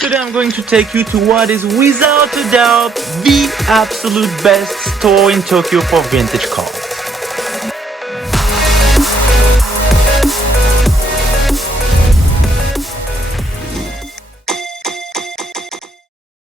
Today I'm going to take you to what is without a doubt the absolute best store in Tokyo for vintage cards.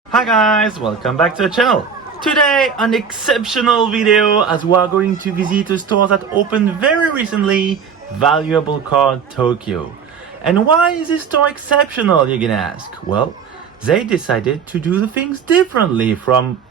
Hi guys, welcome back to the channel. Today an exceptional video as we are going to visit a store that opened very recently, Valuable Card Tokyo. And why is this store exceptional, you're gonna ask? Well, they decided to do the things differently from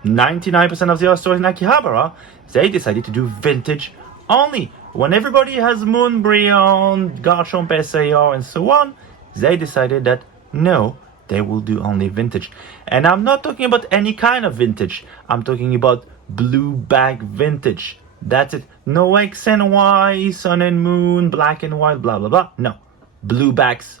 99% of the other stores in Akihabara. They decided to do vintage only. When everybody has Moonbreon, Garchomp SAR and so on, they decided that no, they will do only vintage. And I'm not talking about any kind of vintage. I'm talking about blue bag vintage. That's it. No X and Y, Sun and Moon, Black and White, blah blah blah. No, blue bags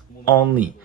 only.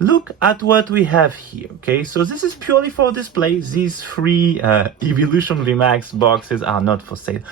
Look at what we have here, okay? So this is purely for display. These three Evolution VMAX boxes are not for sale,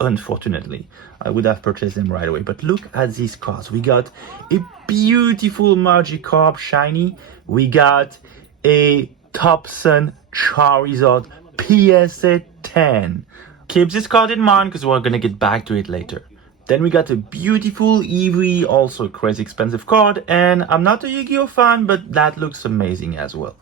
unfortunately. I would have purchased them right away. But look at these cards. We got a beautiful Magikarp shiny. We got a Topsun Charizard PSA 10. Keep this card in mind because we're gonna get back to it later. Then we got a beautiful Eevee, also a crazy expensive card, and I'm not a Yu-Gi-Oh fan, but that looks amazing as well.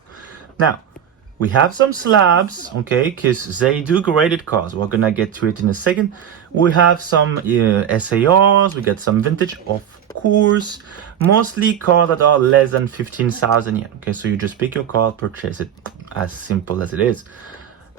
Now, we have some slabs, okay, because they do graded cards. We're gonna get to it in a second. We have some SARs, we got some vintage, of course, mostly cards that are less than 15,000 yen. Okay, so you just pick your card, purchase it, as simple as it is.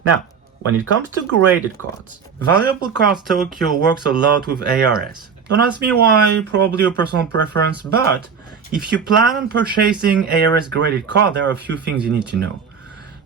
Now, when it comes to graded cards, Valuable Cards Tokyo works a lot with ARS. Don't ask me why, probably a personal preference, but if you plan on purchasing ARS graded card, there are a few things you need to know.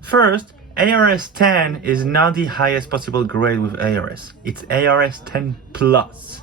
First, ARS 10 is not the highest possible grade with ARS. It's ARS 10 plus.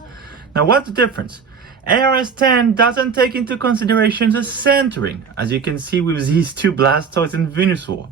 Now what's the difference? ARS 10 doesn't take into consideration the centering, as you can see with these two Blastoise and Venusaur,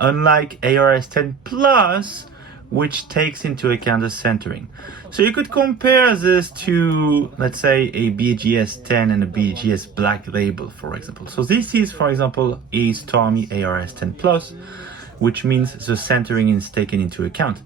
unlike ARS 10 plus, which takes into account the centering. So you could compare this to, let's say, a BGS 10 and a BGS Black Label, for example. So this is, for example, a Stormy ARS 10 plus, which means the centering is taken into account.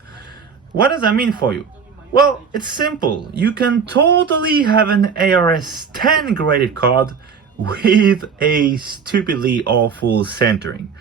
What does that mean for you? Well, it's simple. You can totally have an ARS 10 graded card with a stupidly awful centering.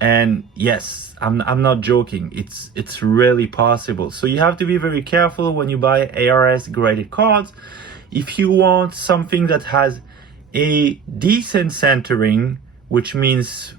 And yes, I'm not joking. It's really possible. So you have to be very careful when you buy ARS graded cards. If you want something that has a decent centering, which means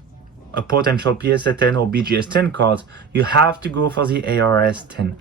a potential PSA 10 or BGS 10 cards, you have to go for the ARS 10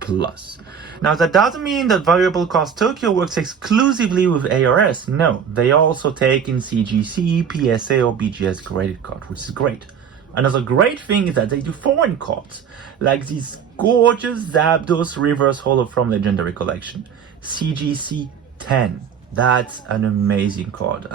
plus. Now that doesn't mean that Valuable Cards Tokyo works exclusively with ARS. No, they also take in CGC, PSA or BGS graded card, which is great. Another great thing is that they do foreign cards, like this gorgeous Zapdos Reverse Holo from Legendary Collection. CGC 10. That's an amazing card.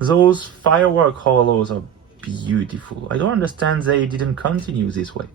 Those Firework Holos are beautiful. I don't understand they didn't continue this way.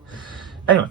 Anyway,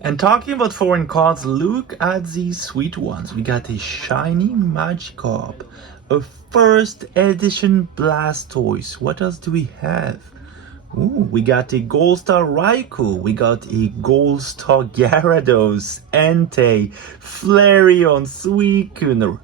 and talking about foreign cards, look at these sweet ones. We got a shiny Magikarp, a first edition Blastoise. What else do we have? Ooh, we got a Gold Star Raikou, we got a Gold Star Gyarados, Entei, Flareon, Suicune,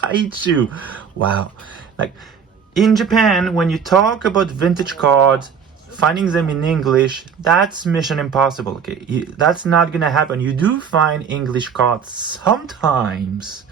Raichu. Wow. Like, in Japan, when you talk about vintage cards, finding them in English, that's mission impossible, okay? That's not gonna happen. You do find English cards sometimes,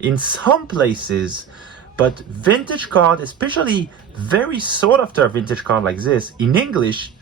in some places, but vintage card, especially very sought after vintage card like this, in English,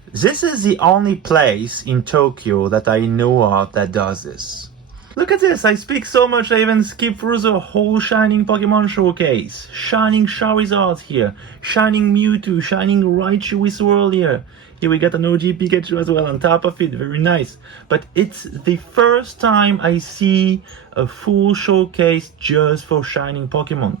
this is the only place in Tokyo that I know of that does this. Look at this, I speak so much I even skip through the whole Shining Pokemon showcase. Shining Charizard here, Shining Mewtwo, Shining Raichu we saw earlier. Here we got an OG Pikachu as well on top of it, very nice. But it's the first time I see a full showcase just for Shining Pokemon.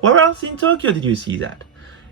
Where else in Tokyo did you see that?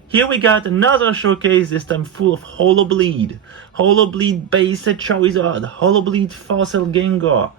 Here we got another showcase, this time full of Holo Bleed. Holo Bleed base set Charizard, Holo Bleed Fossil Gengar.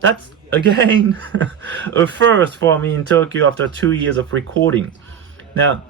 That's, again, a first for me in Tokyo after 2 years of recording. Now,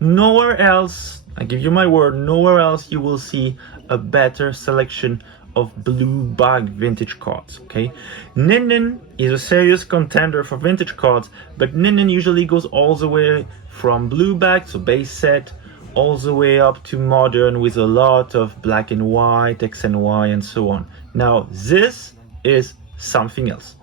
nowhere else I give you my word, nowhere else you will see a better selection of blue bag vintage cards, okay? Nin is a serious contender for vintage cards, but Nin usually goes all the way from blue bag, so base set, all the way up to modern with a lot of black and white, X and Y, and so on. Now, this is something else.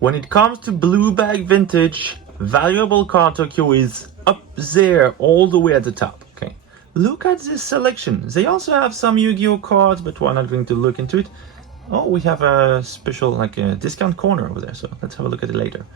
When it comes to blue bag vintage, Valuable Card Tokyo is up there, all the way at the top, okay? Look at this selection. They also have some Yu-Gi-Oh cards, but we're not going to look into it. Oh, we have a special, like a discount corner over there, so let's have a look at it later.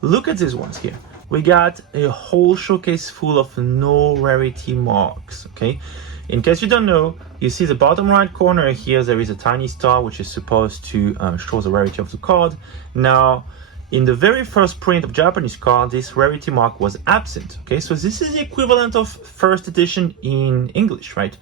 Look at these ones here. We got a whole showcase full of no rarity marks, okay? In case you don't know, you see the bottom right corner here, there is a tiny star which is supposed to show the rarity of the card. Now, in the very first print of Japanese card, this rarity mark was absent, okay? So this is the equivalent of first edition in English, right?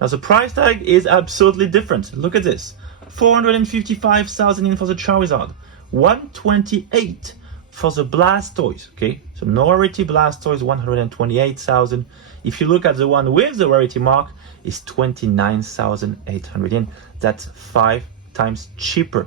Now the price tag is absolutely different. Look at this. 455,000 yen for the Charizard. 128 for the Blastoise, okay? So no rarity Blastoise, 128,000. If you look at the one with the rarity mark, it's 29,800 yen. That's 5 times cheaper.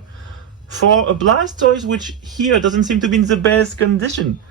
For a Blastoise, which here doesn't seem to be in the best condition.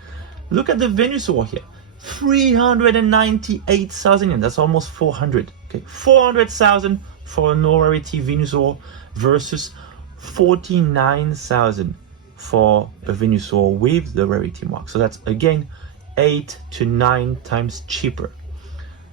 Look at the Venusaur here. 398,000 yen. That's almost 400. Okay, 400,000 for a no rarity Venusaur versus 49,000 for a Venusaur with the rarity mark. So that's again 8 to 9 times cheaper.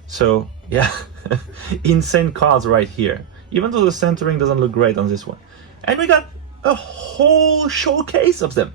So yeah, insane cards right here. Even though the centering doesn't look great on this one. And we got a whole showcase of them.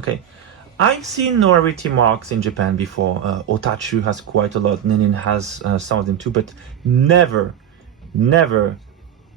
Okay, I've seen no rarity marks in Japan before. Otachu has quite a lot, Nin has some of them too, but never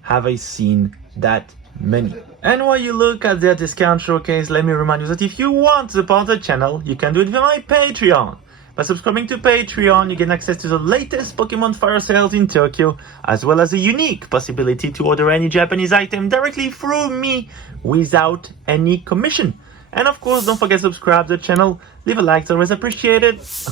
have I seen that many. And while you look at their discount showcase, let me remind you that if you want to support the channel, you can do it via my Patreon. By subscribing to Patreon, you get access to the latest Pokemon Fire sales in Tokyo, as well as a unique possibility to order any Japanese item directly through me without any commission. And of course, don't forget to subscribe to the channel, leave a like, it's always appreciated, a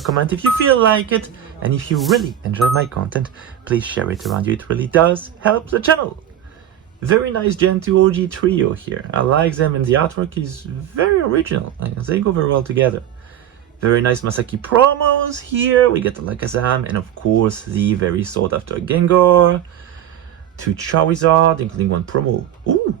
comment if you feel like it, and if you really enjoy my content, please share it around you, it really does help the channel. Very nice Gen 2 OG trio here, I like them and the artwork is very original, they go very well together. Very nice Masaki promos here. We get the Lakazam and of course the very sought after Gengar. 2 Charizard, including 1 promo. Ooh!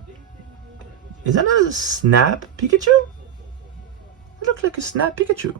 Is that a Snap Pikachu? It looks like a Snap Pikachu.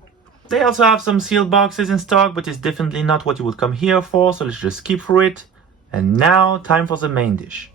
They also have some sealed boxes in stock, but it's definitely not what you would come here for, so let's just skip through it. And now, time for the main dish.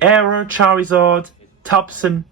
Error Charizard, Topsun,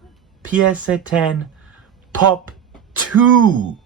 PSA 10, Pop 2.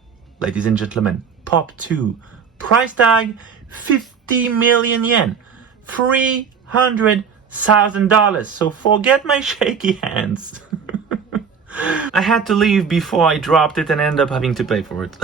Ladies and gentlemen, Pop 2. Price tag, 50 million yen. $300,000. So forget my shaky hands. I had to leave before I dropped it and ended up having to pay for it.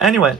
Anyway,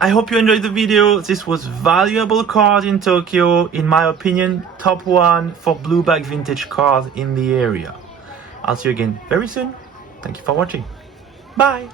I hope you enjoyed the video. This was valuable card in Tokyo. In my opinion, top 1 for blue bag vintage cards in the area. I'll see you again very soon. Thank you for watching. Bye.